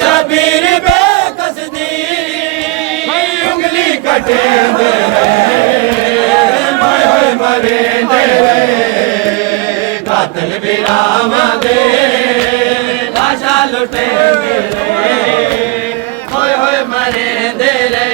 शबीर बेकसदी उंगली कटे दे मरे दे कातल विराम दे लाशा लुटे होए मरे दे रे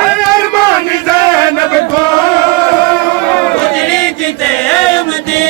अरमान ज़ैनब को उजड़ी जीते मदी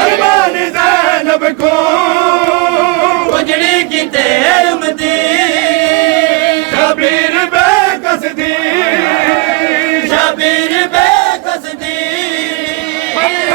अरमान ज़ैनब को उजड़ी जीते मदी शबीर बेकसदी शबीर बेकसदी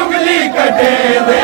उंगली कटे दे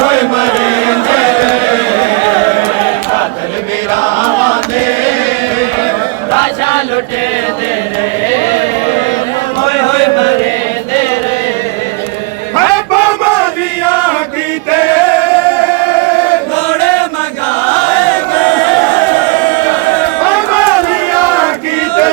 होए मरे दे कातल विराम दे लाशा लुटे दे रे होए मरे दे रे है बमालिया कीते घोड़े मंगाए गए बमालिया कीते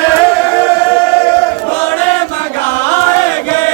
घोड़े मंगाए गए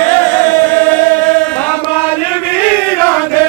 अमाल वीरा दे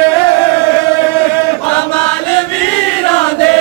अमाल वीरा दे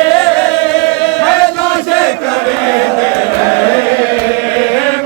है नाशे करे दे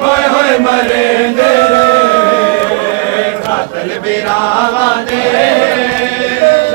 होए मरे दे कातल विराम दे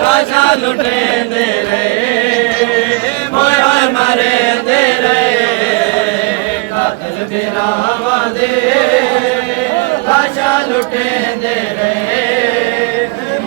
लाशा लुटे दे रे होए मरे दे रे कातल विराम दे लाशा लुटे दे रे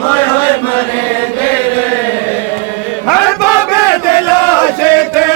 होए मरे दे रे है बाबे दे लाशे ते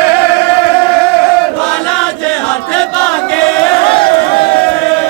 वाला जे हाथ पाके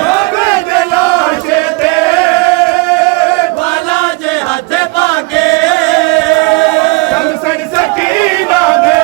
बाबे दे लाशे ते वाला जे हाथ पाके कमसन सकीना दे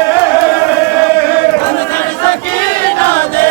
कंसर सकीना दे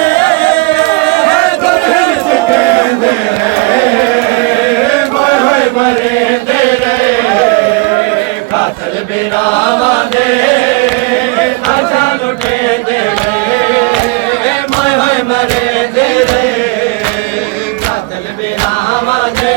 दुल्हन सिके दे होए मरे दे कातल विराम दे लाशा लुटे दे रे होए मरे दे रे कातल विराम दे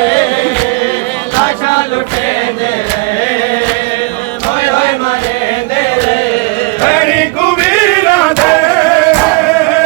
लाशा लुटे दे रे होए मरे दे रे हरी कुबीरा दे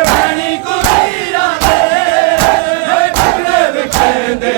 रानी कुबीरा दे टुकड़े बिछे दे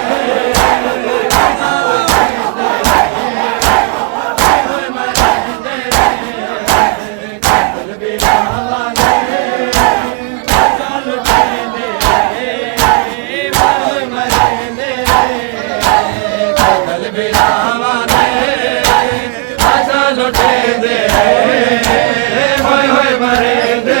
होए मरे दे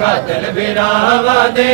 कातल विराम दे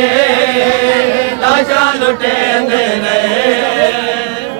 लाशा लुटे दे रे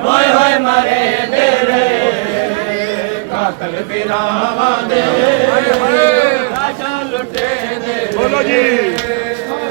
होए मरे दे रे कातल विराम दे लाशा लुटे दे बोलो जी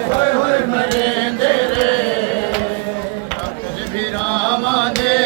होए मरे दे रे विराम दे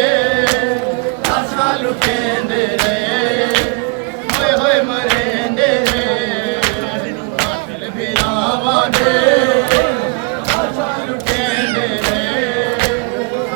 लाशा लुटे दे रे होए मरे दे विराम दे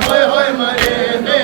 होए मरे दे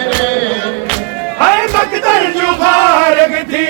है मकदर मुबारक थी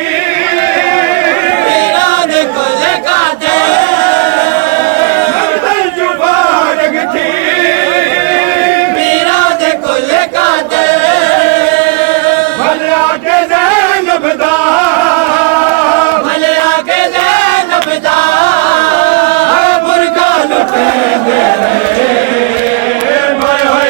वीरान कुल गाते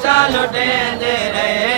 लाशा लुटेंदे रहे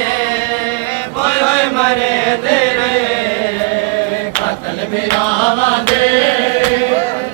होए होए मरेंदे रहे कातल बिरावां दे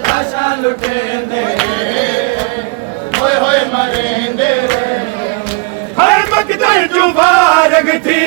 लाशा लुटेंदे होए होए मरेंदे हर मकदर जो बारग थी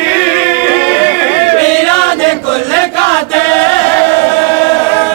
वीरां दे कुल काते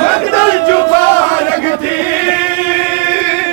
मकदर जो बारग थी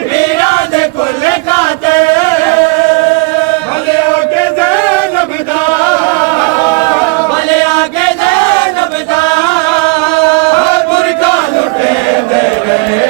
वीरां दे कुल काते भले आके ज़ैनब दा भले आगे ज़ैनब दा बुरका लुटेंदे रहे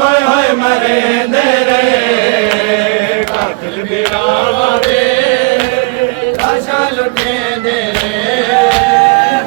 होए होए मरेंदे रहे कातिल बिरावां दे लाशा लुटेंदे रहे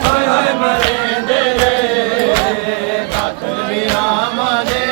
होए होए मरेंदे रहे कातिल बिरावां दे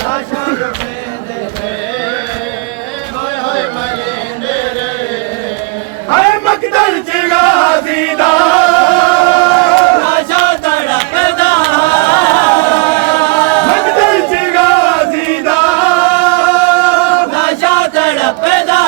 लाशा लुटेंदे होए होए मरेंदे हर मकदर च गाज़ी दा लाशा तड़पदा मकदर च गाज़ी दा लाशा तड़पदा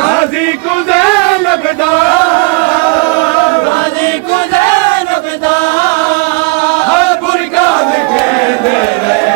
गाज़ी को ज़ैनब दा गाज़ी को ज़ैनब दा हर बुरका लुटेंदे रहे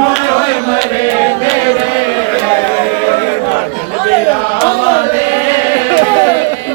होए होए मरेंदे कातिल बिरावां दे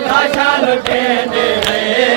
लाशा लुटेंदे रहे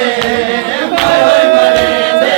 होए होए मरेंदे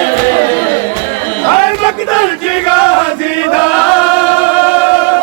हर मकदर च गाज़ी दा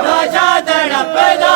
लाशा तड़पदा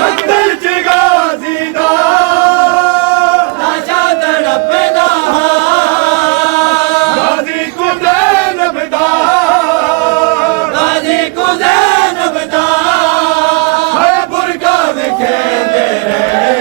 मकदर च गाज़ी दा लाशा तड़पदा गाज़ी को ज़ैनब दा गाज़ी को ज़ैनब दा हर बुरका लुटेंदे रहे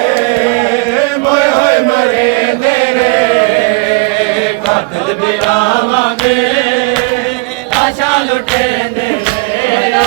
होए होए मरेंदे कातिल बिरावां दे लाशा लुटेंदे रहे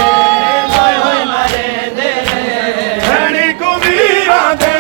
होए होए मरेंदे रहे भैणी को वीरां दे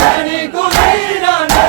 भैणी को वीरां दे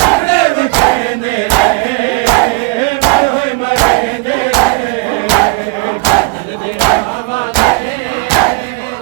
टुकड़े विछेंदे रहे होए होए मरेंदे कातिल बिरावां दे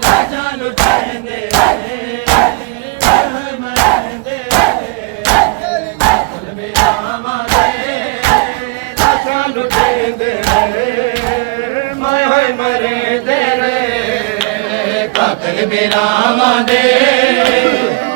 लाशा लुटेंदे रहे होए होए मरेंदे रहे कातिल बिरावां दे लाशा लुटेंदे रहे होए होए मरेंदे कातिल बिरावां दे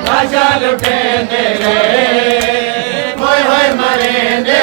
लाशा लुटेंदे रहे होए होए मरेंदे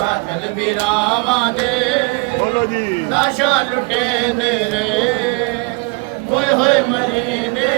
कातिल बिरावां दे बोलो जी लाशा लुटेंदे होए होए मरेंदे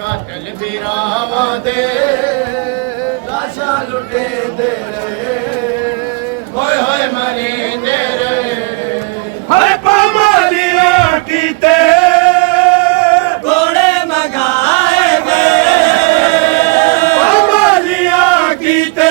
कातिल बिरावां दे लाशा लुटेंदे होए होए मरेंदे हर पामालिया कीते घोड़े मगाए गए पामालिया कीते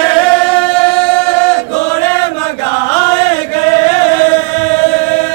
घोड़े मगाए गए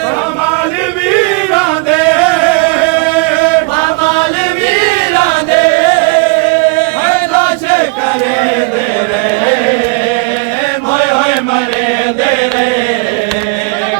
पामाल वीरां दे पामाल वीरां दे लाशे करेंदे रहे होए होए मरेंदे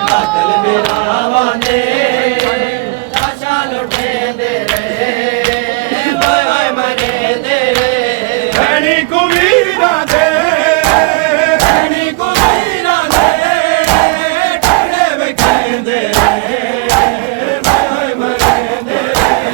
कातिल बिरावां दे लाशा लुटेंदे रहे होए होए मरेंदे रहे भैणी को वीरां दे भैणी को वीरां दे टुकड़े विछेंदे रहे होए होए मरेंदे रहे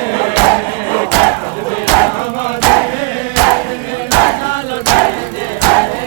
कातिल बिरावां दे लाशा लुटेंदे रहे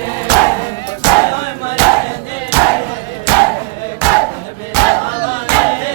होए होए मरेंदे रहे कातिल बिरावां दे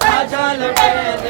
लाशा लुटेंदे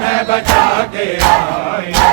मैं बचा के आया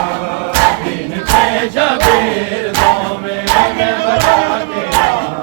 दिन से शबीर दो में मैं बचा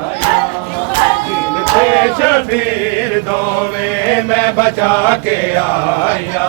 के आया दिन से शबीर दो में मैं बचा के आया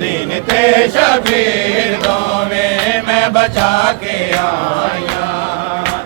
दिन ते शबीर दो में मैं बचा के आया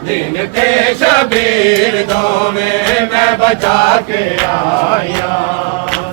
दिन ते शबीर दो में मैं बचा के आया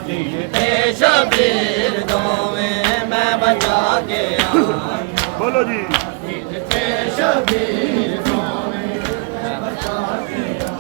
दीन ते शबीर दोवें मैं बचा के आया बोलो जी दीन ते शबीर दोवें मैं बचा के आया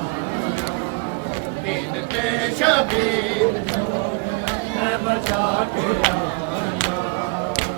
दीन ते शबीर दोवें मैं बचा के आया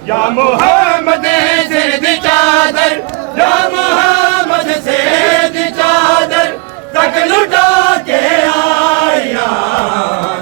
या मोहम्मद सिर दी चादर या मोहम्मद सिर दी चादर तक लुटा के आया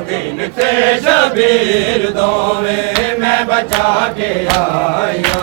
दिन ते शबीर दोवें मैं बचा के आया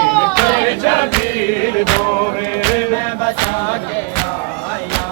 दिन ते शबीर दोवें मैं बचा के आया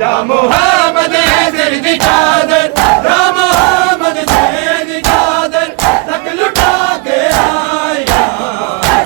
या मोहम्मद सिर दी चादर या मोहम्मद सिर दी चादर तक लुटा के आया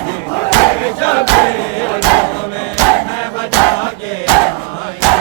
दिन ते शबीर दोवें मैं बचा के आया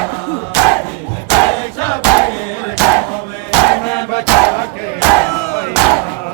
दिन ते शबीर दोवें मैं बचा के आया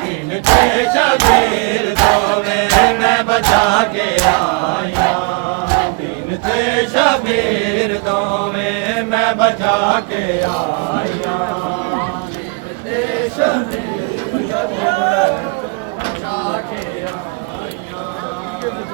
दिन ते शबीर दोवें मैं बचा के आया दिन ते शबीर दोवें मैं बचा के आया दिन ते शबीर बचा के आया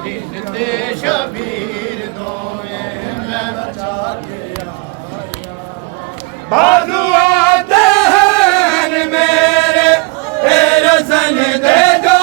दिन ते शबीर दोवें मैं बचा के आया बाजू आते हैं मेरे तेरे सन दे दो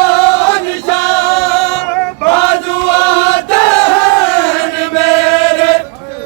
निशान बाजू आते हैं मेरे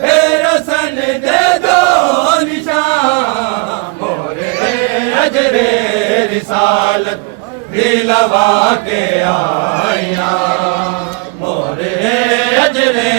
तेरे सन दे दो निशान मोरे अजरे रिसालत दिलवा के आया मोरे अजरे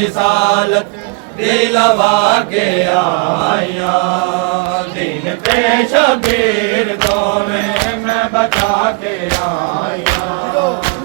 रिसालत दिलवा के आया दिन पे शबीर दोवें मैं बचा के आया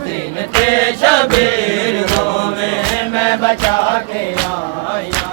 दिन पे शबीर दोवें मैं बचा के आया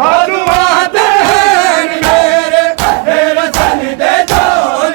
बाजू आते हैं मेरे तेरे सन दे दो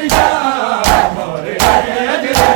निशान मोरे अजरे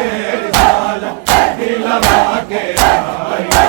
रिसालत दिलवा के आया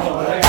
मोरे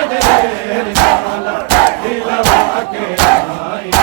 अजरे रिसालत दिलवा के आया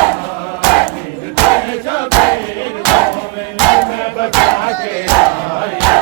दिन ते शबीर दोवें मैं बचा के आया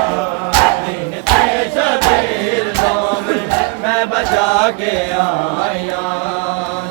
दिन ते शबीर दोवें मैं बचा के आया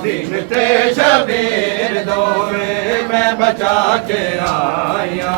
दिन ते शबीर दोवें मैं बचा के आया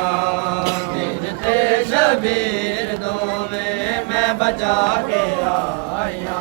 दिन ते शबीर दोवें मैं बचा के आया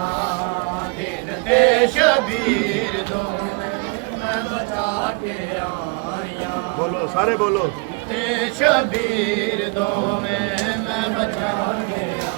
दिन ते शबीर दोवें मैं बचा के आया बोलो सारे बोलो ते शबीर दोवें मैं बचा के आया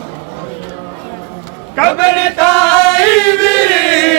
कब्र ताई भी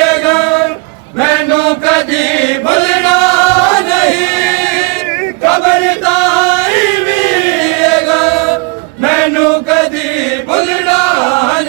अगर मैनू कदी भुलना नहीं कब्र ताई भी अगर मैनू कदी भुलना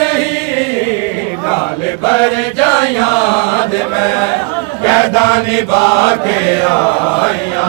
नहीं गाल पर जाया दे मैं कैदा निभा के आया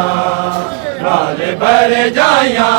गाल पर जाया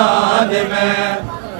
दे मैं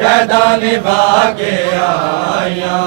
कैदा निभा के आया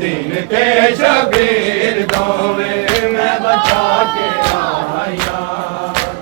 दिन ते शबीर दोवें मैं बचा के आया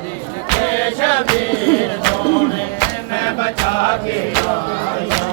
दिन ते शबीर दोवें मैं बचा के आया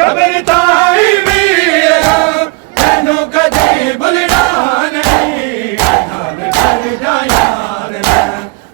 कब्र ताई भी मैनू कदी भुलना नहीं नाल कर जाया मैं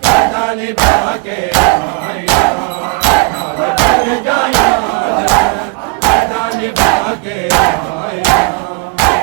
कैदा निभा के आया नाल कर जाया कैदा निभा के आया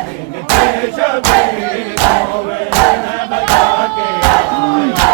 दिन ते शबीर दोवें मैं बचा के आया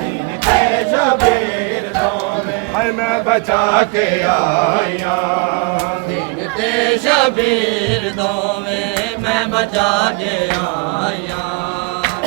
दिन ते शबीर दोवें मैं बचा के आया दिन ते शबीर दोवें मैं बचा के आया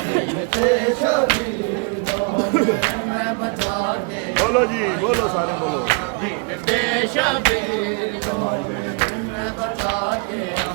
दिन ते शबीर दोवें मैं बचा के बोलो जी बोलो सारे बोलो दिन ते शबीर दोवें मैं बचा के आया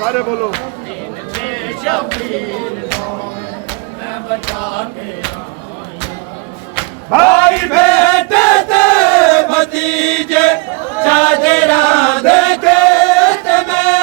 सारे बोलो दिन ते शबीर दोवें मैं बचा के आया भाई बेटे ते भतीजे चादरा देखे मैं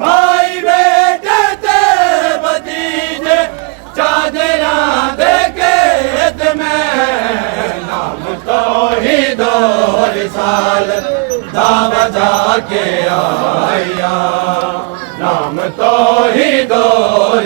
भाई बेटे ते भतीजे चादरा दे रिसालत दा बजा के आया नाम तो ही दो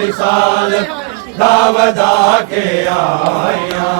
रिसालत दा बजा के आया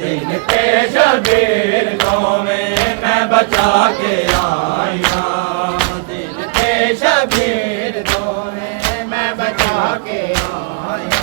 दिन के शबीर को मैं बचा के आया दिन के शबीर को मैं बचा के आया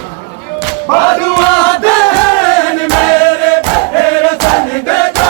बालुआ देन मेरे तेरे सन के दो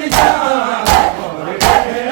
निशान और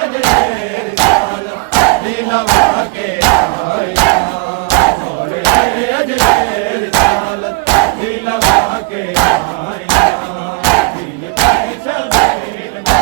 अजले रिसालत दिलवा के आया और अजले रिसालत दिलवा के आया दिन के शबीर को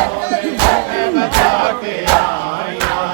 मैं बचा के आया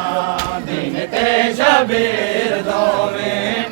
दिन के शबीर को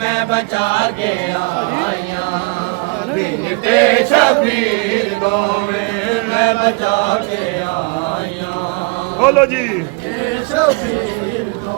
मैं बचा के आया दिन के शबीर को मैं बचा के आया बोलो जी शबीर को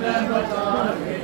मैं बचा के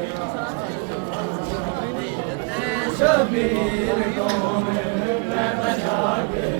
शबीर को मैं बचा के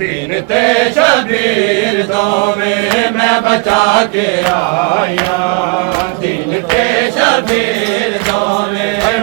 दिन ते शबीर को मैं बचा के आया दिन ते शबीर को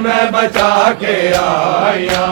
मैं बचा के आया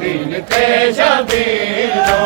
दिन ते शबीर को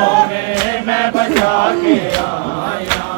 मैं बचा के आया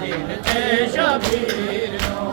दिन ते शबीर को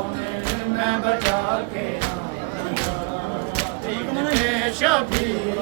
मैं बचा के आया दिन ते शबीर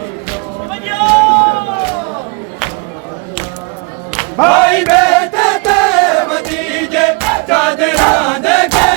भाई बेटे ते भतीजे चादरा देखे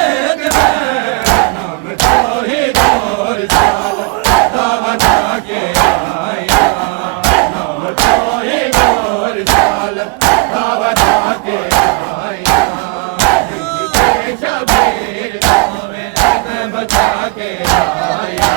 नाम तो ही दौर सालत दा बजा के आया नाम तो ही दौर सालत दा बजा के आया दिन के शबीर को मैं बचा के आया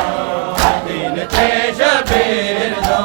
दिन के शबीर को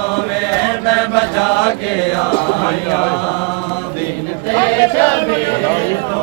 मैं बचा के आया दिन ते शबीर को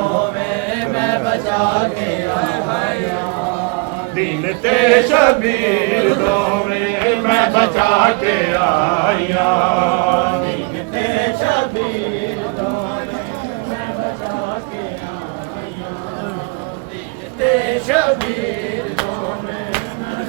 मैं बचा के आया दिन ते शबीर को मैं बचा के आया दिन ते शबीर को मैं बचा के आया दिन ते शबीर को मैं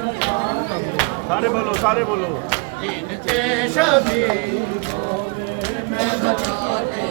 बचा के सारे बोलो दिन ते शबीर को मैं बचा के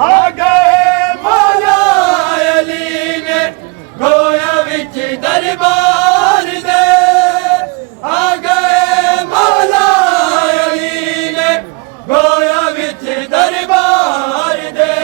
आ गए मौला अली ने गोया विच दरबार दे आ गए मौला अली ने गोया विच दरबार दे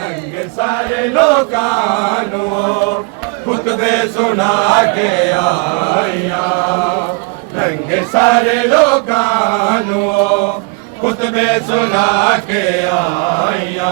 नंगे सारे लोकां नू खुतबे सुना के आया नंगे सारे लोकां नू खुतबे सुना के आया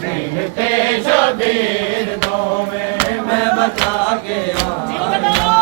दिन ते शबीर को मैं बचा के आया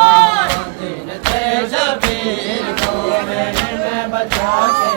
दिन ते शबीर को मैं बचा के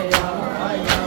आया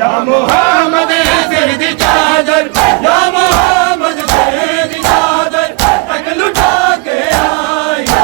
या मोहम्मद सिर दी चादर या मोहम्मद सिर दी चादर तक लुटा के आया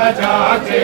बचा के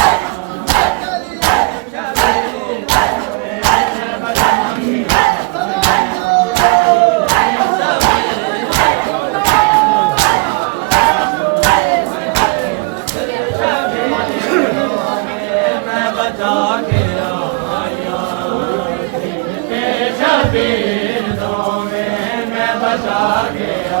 शबीर दो में मैं बचा गया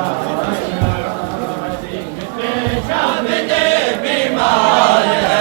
शाम दे बीमार है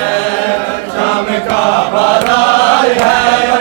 शाम का बाजार है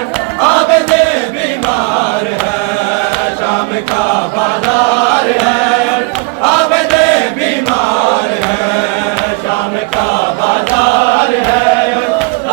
अब दे बीमार है शाम का बाजार है अब दे बीमार है शाम का बाजार है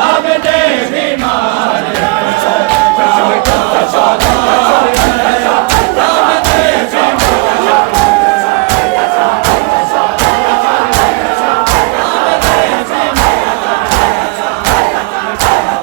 अब दे बीमार है शाम का बाजार है अब दे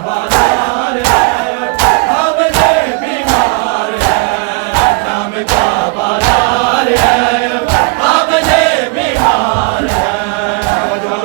बाजार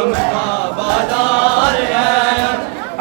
है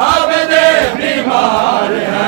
अब दे बीमार है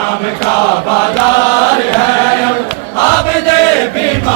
शाम का बाजार है अब दे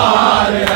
बीमार है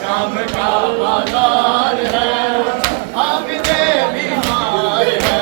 शाम का बाजार है अब दे बीमार है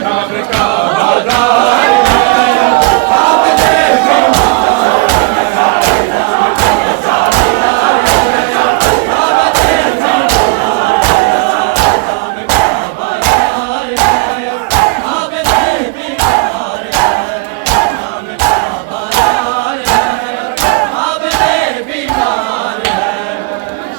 शाम का बाजार है अब दे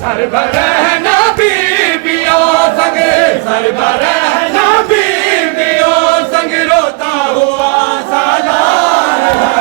सरबरहना बीबियों संग सरबरहना बीबियों संग रोता हुआ सालार है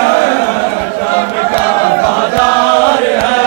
शाम का बाजार है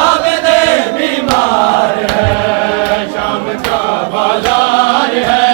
अब दे बीमार है शाम का बाजार है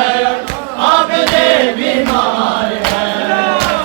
अब दे बीमार है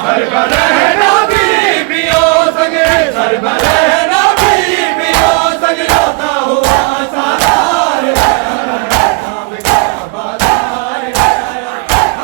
सरबरहना बीबियों संग सरबरहना बीबियों संग रोता हुआ सालार है शाम का बाजार है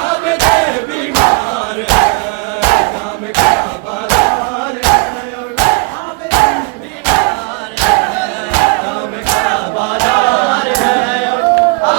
अब दे बीमार है शाम का बाजार है अब दे बीमार है शाम का बाजार है अब दे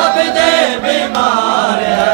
बीमार है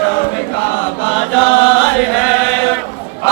शाम का बाजार है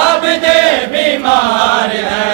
अब दे बीमार है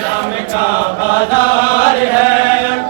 शाम का बाजार है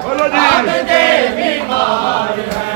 बोलो जी अब दे बीमार है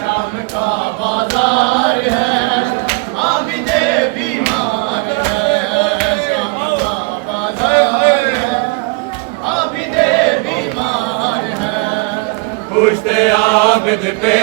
शाम का बाजार है अब दे बीमार है शाम का बाजार है अब दे बीमार है पूछते आबिद पे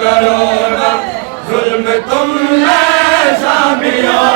करो ना जुल्म तुम है शामियों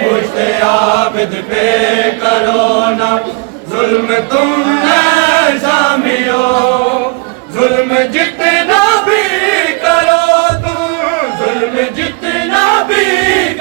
पूछते आबिद पे करो ना जुल्म तुम है शामियों जुल्म जितना भी करो तुम जुल्म जितना भी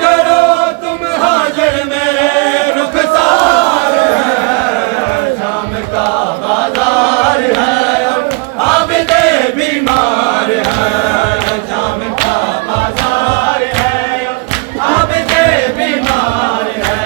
करो तुम हाजिर में रुखसार है शाम का बाजार है अब दे बीमार है शाम का बाजार है अब दे बीमार है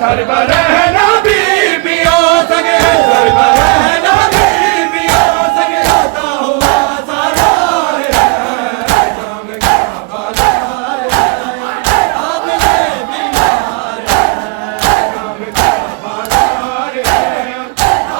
सरबरहना बीबियों संग सरबरहना बीबियों संग रोता हुआ सालार है शाम का बाजार है अब दे बीमार है शाम का बाजार है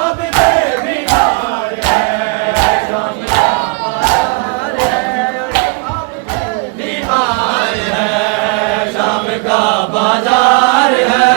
अब दे बीमार है शाम का बाजार है बीमार है शाम का बाजार है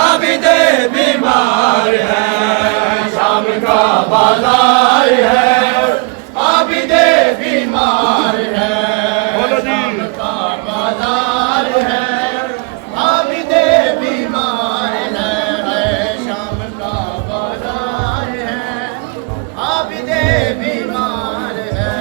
अब दे बीमार है शाम का बाजार है अब दे बीमार है बोलो जी का बाजार है अब दे बीमार है शाम का बाजार है अब दे बीमार है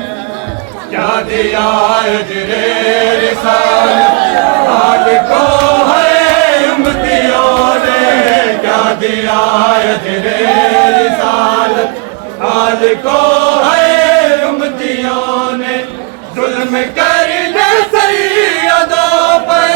दिया अजरे रिसालत हाल को है उम्मतियों ने, क्या दिया अजरे रिसालत हाल को है उम्मतियों ने। जुल्म करने सैयदों पर,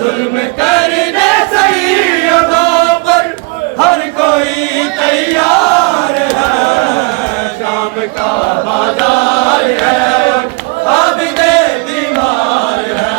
जुल्म करने सैयदों पर हर कोई तैयार है। शाम का बाजार है आबिदे बीमार है,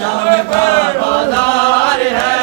शाम का बाजार है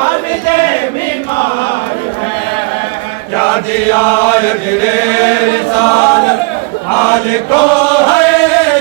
आबिदे बीमार है। क्या दिया अजरे रिसालत हाल को है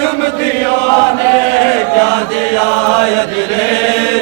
उम्मतियों ने, क्या दिया अजरे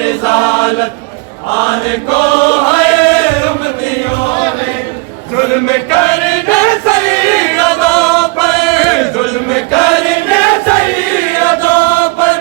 रिसालत हाल को है उम्मतियों ने। जुल्म करने सैयदों पर, जुल्म करने सैयदों पर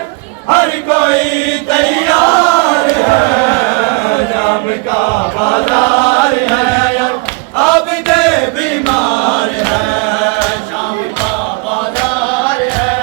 हर कोई तैयार है। शाम का बाजार है आबिदे बीमार है, शाम का बाजार है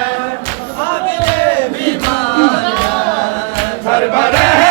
आबिदे बीमार है। सरबराह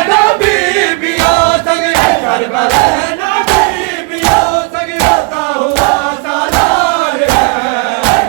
बीबियों संग, सरबराह बीबियों संग रोता हुआ सालार है।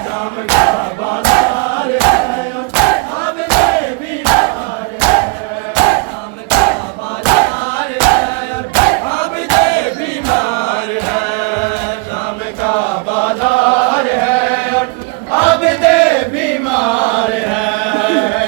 शाम का बाजार है आबिदे बीमार है, शाम का बाजार है आबिदे बीमार है। शाम का बाजार है आबिदे बीमार है,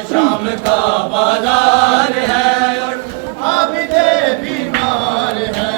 शाम का बाजार है आबिदे बीमार है।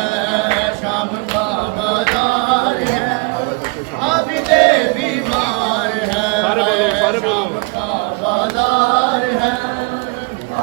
शाम का बाजार है आबिदे बीमार है, सारे बोलो शाम का बाजार है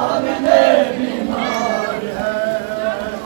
आबिदे बीमार है।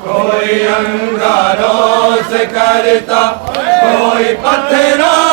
कोई अंगारों से करता, कोई पत्थरों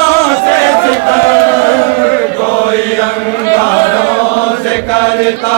से सितम, कोई अंगारों से करता,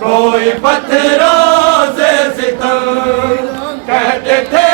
कोई पत्थरों से सितम। कहते थे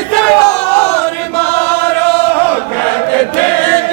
इसे और मारो, कहते थे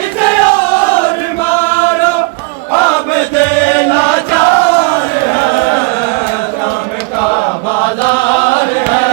इसे और मारो, अब देना चार है। शाम का बाजार है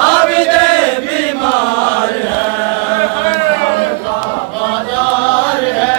आबिदे बीमार है, शाम का बाजार है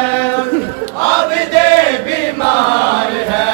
आबिदे बीमार है।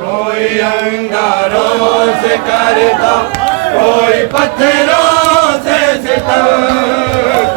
कोई अंगारों से करता, कोई पत्थरों से सितम,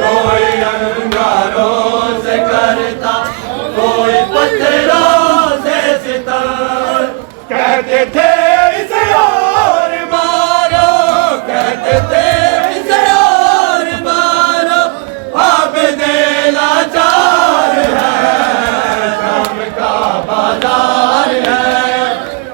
कोई अंगारों से करता, कोई पत्थरों से सितम। कहते थे इसे और मारो, कहते थे इसे और मारो, अब देना चार है। शाम का बाजार है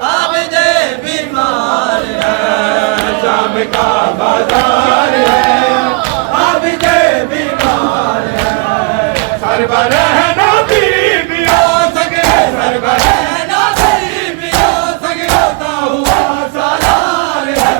आबिदे बीमार है, शाम का बाजार है आबिदे बीमार है। सरबराह बीबियों संग, सरबराह बीबियों संग रोता हुआ सालार है।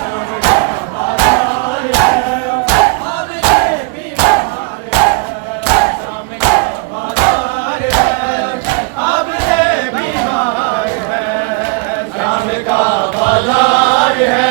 शाम का बाजार है आबिदे बीमार है, शाम का बाजार है आबिदे बीमार है। शाम का बाजार है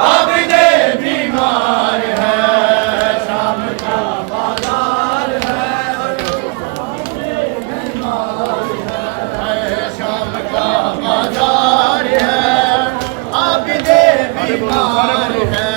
आबिदे बीमार है, शाम का बाजार है शाम का बाजार है आबिदे बीमार है।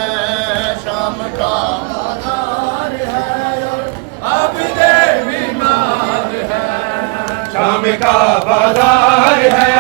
शाम का बाजार है आबिदे बीमार है, शाम का बाजार है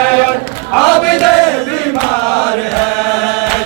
आबिदे बीमार है।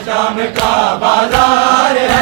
शाम का बाजार है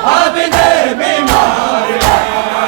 आबिदे बीमार है,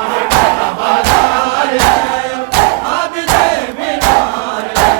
शाम का बाजार है आबिदे बीमार है।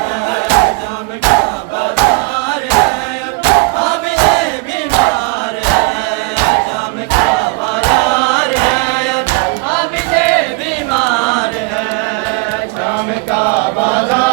शाम का बाजार है आबिदे बीमार है, शाम का बाजार है आबिदे बीमार है। शाम का बाजार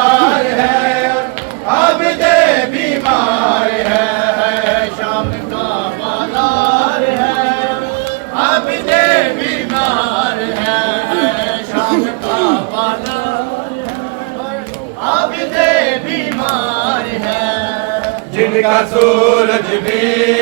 जिसका सूरज भी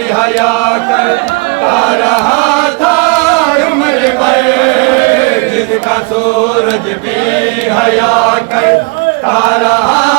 हया करता रहा था उम्र भर, जिसका सूरज भी हया करता रहा